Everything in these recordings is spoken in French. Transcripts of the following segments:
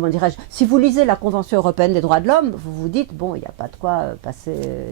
comment dirais-je, si vous lisez la Convention européenne des droits de l'homme, vous vous dites, bon, il n'y a pas de quoi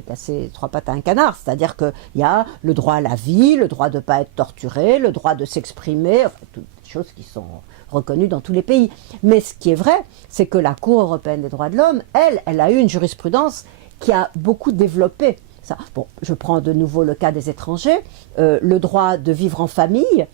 casser trois pattes à un canard. C'est-à-dire qu'il y a le droit à la vie, le droit de ne pas être torturé, le droit de s'exprimer, enfin, toutes des choses qui sont reconnues dans tous les pays. Mais ce qui est vrai, c'est que la Cour européenne des droits de l'homme, elle a eu une jurisprudence qui a beaucoup développé ça. Bon, je prends de nouveau le cas des étrangers. Le droit de vivre en famille,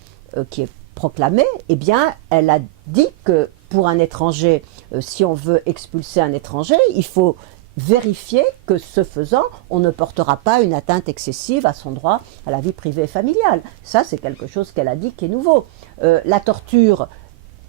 qui est proclamé, eh bien, elle a dit que pour un étranger, si on veut expulser un étranger, il faut vérifier que ce faisant, on ne portera pas une atteinte excessive à son droit à la vie privée et familiale. Ça, c'est quelque chose qu'elle a dit qui est nouveau. La torture,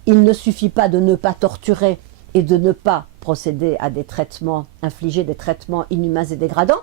il ne suffit pas de ne pas torturer et de ne pas procéder à des traitements, infliger des traitements inhumains et dégradants.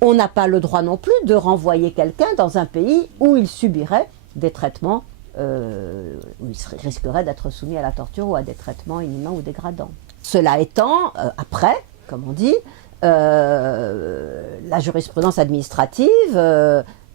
On n'a pas le droit non plus de renvoyer quelqu'un dans un pays où il subirait des traitements, où il risquerait d'être soumis à la torture ou à des traitements inhumains ou dégradants. Cela étant, après, comme on dit, la jurisprudence administrative,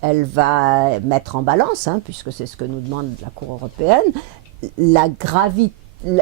elle va mettre en balance, hein, puisque c'est ce que nous demande la Cour européenne,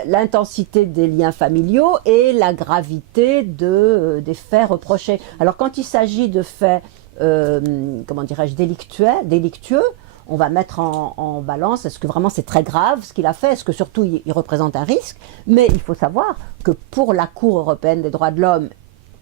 l'intensité des liens familiaux et la gravité des faits reprochés. Alors quand il s'agit de faits, comment dirais-je, délictueux, on va mettre en balance, est-ce que vraiment c'est très grave ce qu'il a fait, est-ce que surtout il représente un risque, mais il faut savoir que pour la Cour européenne des droits de l'homme,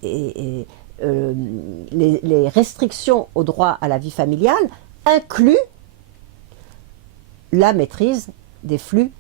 les restrictions au droit à la vie familiale incluent la maîtrise des flux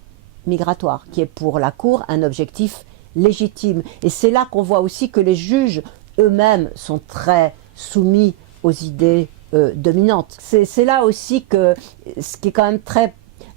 migratoire, qui est pour la Cour un objectif légitime. Et c'est là qu'on voit aussi que les juges eux-mêmes sont très soumis aux idées dominantes. C'est là aussi que ce qui est quand même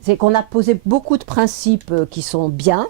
c'est qu'on a posé beaucoup de principes qui sont bien,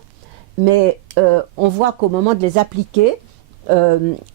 mais on voit qu'au moment de les appliquer,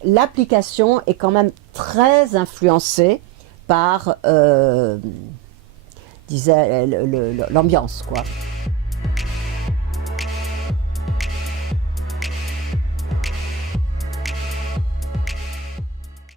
l'application est quand même très influencée par, disais, l'ambiance, quoi.